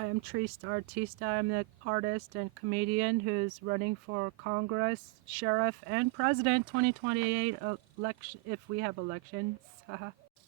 I am Trista. I'm the artist and comedian who's running for Congress, Sheriff, and President 2028 election, if we have elections.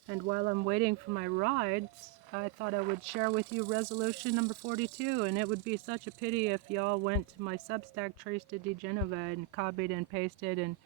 And while I'm waiting for my rides, I thought I would share with you resolution number 42, and it would be such a pity if y'all went to my substack TRISTADIGENOVA and copied and pasted and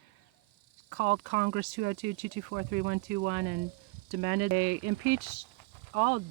called Congress 202-224-3121 and demanded they impeach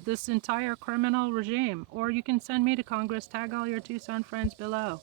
this entire criminal regime. Or you can send me to Congress, tag all your Tucson friends below,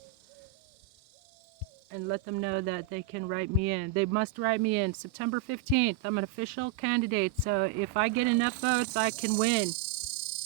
and let them know that they can write me in. They must write me in. September 15th, I'm an official candidate, so if I get enough votes, I can win,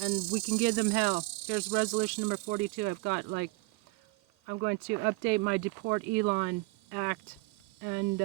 and we can give them hell. Here's resolution number 42. I'm going to update my Deport Elon Act, and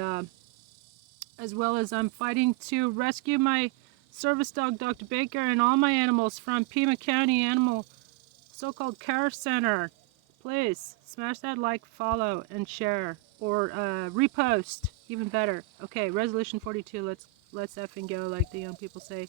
as well as I'm fighting to rescue my service dog, Dr. Baker, and all my animals from Pima County Animal so-called care center. Please smash that like, follow, and share, or repost, even better. Okay, resolution 42. Let's effing go, like the young people say.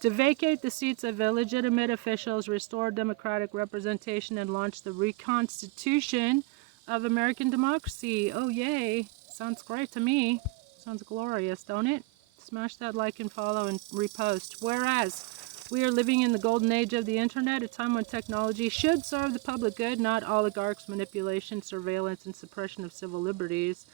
To vacate the seats of illegitimate officials, restore democratic representation, and launch the reconstitution of American democracy. Oh yay! Sounds great to me. Sounds glorious, don't it? Smash that like and follow and repost. Whereas we are living in the golden age of the internet, a time when technology should serve the public good, not oligarchs' manipulation, surveillance, and suppression of civil liberties.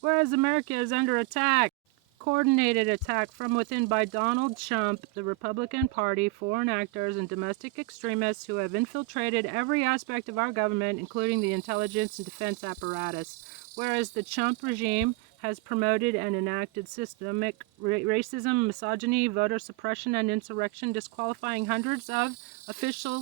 Whereas America is under attack, coordinated attack from within by Donald Trump, the Republican Party, foreign actors, and domestic extremists who have infiltrated every aspect of our government, including the intelligence and defense apparatus. Whereas the Trump regime has promoted and enacted systemic racism, misogyny, voter suppression, and insurrection, disqualifying hundreds of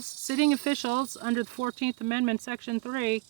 sitting officials under the 14th Amendment, Section 3,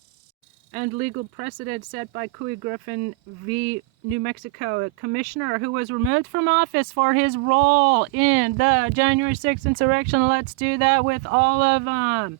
and legal precedent set by Couey Griffin v. New Mexico, a commissioner who was removed from office for his role in the January 6th insurrection. Let's do that with all of them.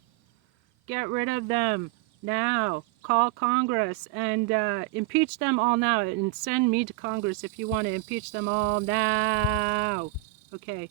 Get rid of them now. Call Congress and impeach them all now, and send me to Congress if you want to impeach them all now. Okay.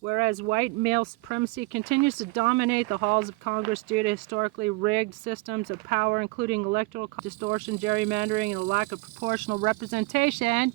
Whereas white male supremacy continues to dominate the halls of Congress due to historically rigged systems of power, including electoral distortion, gerrymandering, and a lack of proportional representation,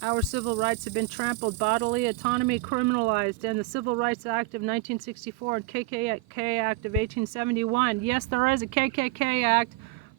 our civil rights have been trampled, bodily autonomy criminalized, and the Civil Rights Act of 1964 and KKK Act of 1871. Yes, there is a KKK Act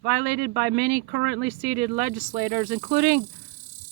violated by many currently seated legislators, including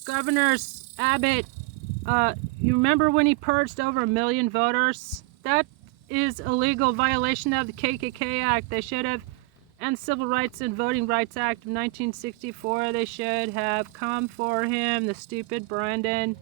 Governors Abbott. You remember when he purged over 1 million voters? That is a legal violation of the KKK Act. They should have, and the Civil Rights and Voting Rights Act of 1964, they should have come for him. The stupid Brandon.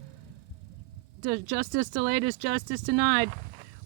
Justice delayed is justice denied.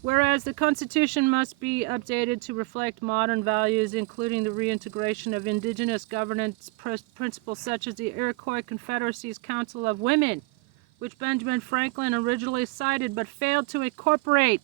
Whereas the Constitution must be updated to reflect modern values, including the reintegration of indigenous governance principles such as the Iroquois Confederacy's Council of Women, which Benjamin Franklin originally cited but failed to incorporate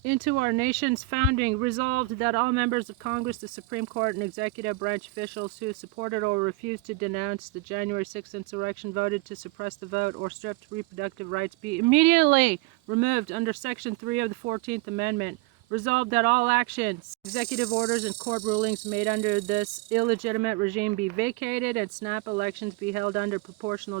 into our nation's founding. Resolved that all members of Congress, the Supreme Court, and executive branch officials who supported or refused to denounce the January 6th insurrection, voted to suppress the vote, or stripped reproductive rights be immediately removed under Section 3 of the 14th Amendment. Resolved that all actions, executive orders, and court rulings made under this illegitimate regime be vacated, and snap elections be held under proportional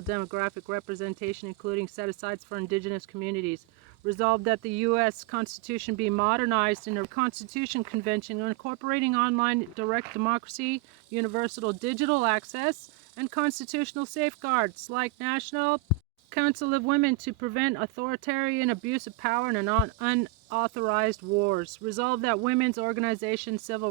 demographic representation, including set-asides for indigenous communities. Resolved that the U.S. Constitution be modernized in a Constitution Convention incorporating online direct democracy, universal digital access, and constitutional safeguards like National Council of Women to prevent authoritarian abuse of power and unauthorized wars. Resolved that women's organizations, civil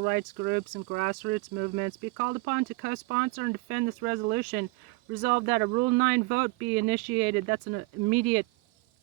rights groups, and grassroots movements be called upon to co-sponsor and defend this resolution. Resolved that a Rule 9 vote be initiated. That's an immediate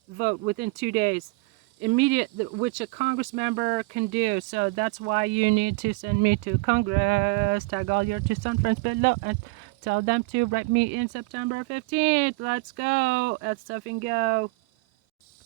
vote within 2 days, immediate, which a Congress member can do. So that's why you need to send me to Congress. Tag all your Tucson friends below and tell them to write me in September 15th. Let's go. Let's stuffing go.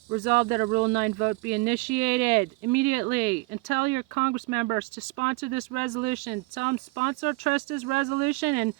Resolve that a Rule 9 vote be initiated immediately, and tell your Congress members to sponsor this resolution. Tell them sponsor Trista's resolution and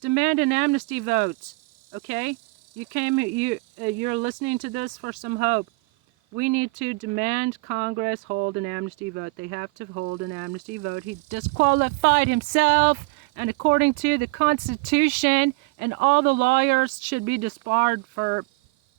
demand an amnesty vote. Okay? You're listening to this for some hope. We need to demand Congress hold an amnesty vote. They have to hold an amnesty vote. He disqualified himself, and according to the Constitution, and all the lawyers should be disbarred for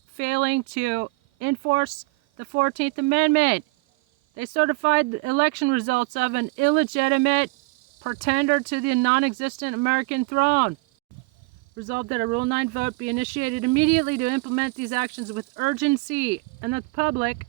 failing to enforce the 14th Amendment. They certified the election results of an illegitimate pretender to the non-existent American throne. Resolved that a Rule 9 vote be initiated immediately to implement these actions with urgency, and that the public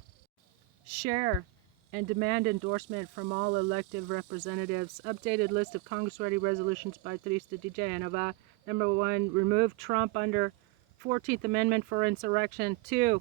share and demand endorsement from all elected representatives. Updated list of Congress-ready resolutions by TRISTADIGENOVA. Number 1, remove Trump under 14th Amendment for insurrection. 2,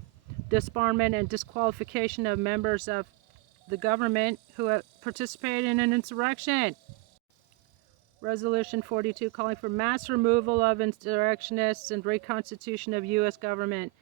disbarment and disqualification of members of the government who have participated in an insurrection. Resolution 42, calling for mass removal of insurrectionists and reconstitution of U.S. government.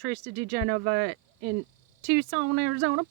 TRISTADIGENOVA in Tucson, Arizona.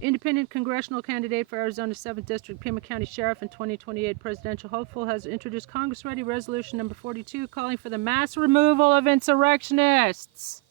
Independent congressional candidate for Arizona's 7th District, Pima County Sheriff and 2028 presidential hopeful, has introduced Congress-ready resolution number 42, calling for the mass removal of insurrectionists,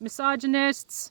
misogynists,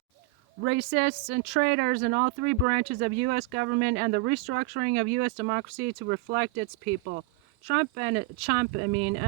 racists, and traitors in all 3 branches of U.S. government and the restructuring of U.S. democracy to reflect its people. Trump and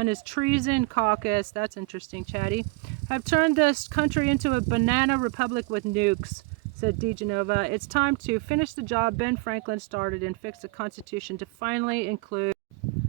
his treason caucus, that's interesting, Chatty, have turned this country into a banana republic with nukes, said DiGenova. It's time to finish the job Ben Franklin started and fix the Constitution to finally include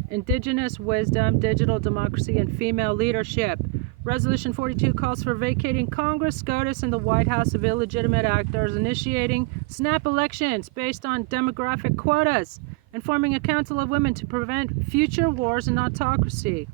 indigenous wisdom, digital democracy, and female leadership. Resolution 42 calls for vacating Congress, SCOTUS, and the White House of illegitimate actors, initiating snap elections based on demographic quotas, and forming a council of women to prevent future wars and autocracy.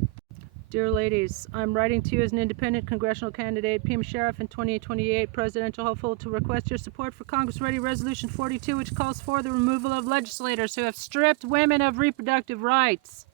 Dear ladies, I'm writing to you as an independent congressional candidate, Pima Sheriff and 2028 presidential hopeful, to request your support for Congress-ready Resolution 42, which calls for the removal of legislators who have stripped women of reproductive rights.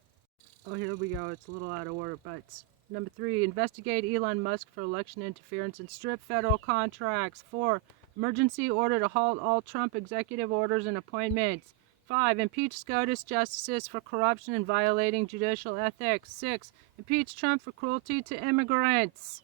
Oh, here we go. It's a little out of order, but... Number 3, investigate Elon Musk for election interference and strip federal contracts. 4, emergency order to halt all Trump executive orders and appointments. 5, impeach SCOTUS justices for corruption and violating judicial ethics. 6, impeach Trump for cruelty to immigrants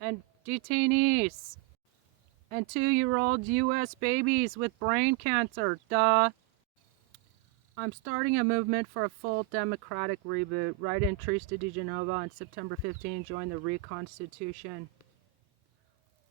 and detainees and 2-year-old U.S. babies with brain cancer. Duh. I'm starting a movement for a full democratic reboot. Write in TRISTADIGENOVA on September 15. Join the reconstitution.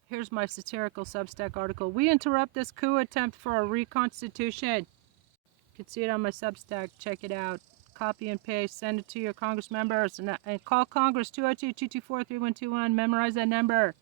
Here's my satirical Substack article. We interrupt this coup attempt for a reconstitution. You can see it on my Substack. Check it out. Copy and paste. Send it to your Congress members. And call Congress 202-224-3121. Memorize that number.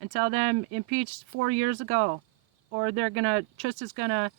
And tell them impeached 4 years ago. Or Trista's gonna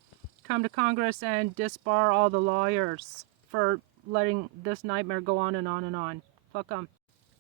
come to Congress and disbar all the lawyers for letting this nightmare go on and on and on. Fuck them.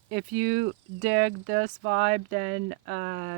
If you dig this vibe, then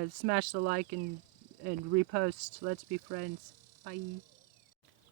smash the like and repost. Let's be friends. Bye.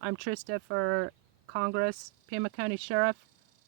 I'm Trista for Congress, Pima County Sheriff,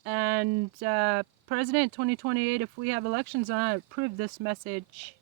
and President 2028 if we have elections, and I approve this message.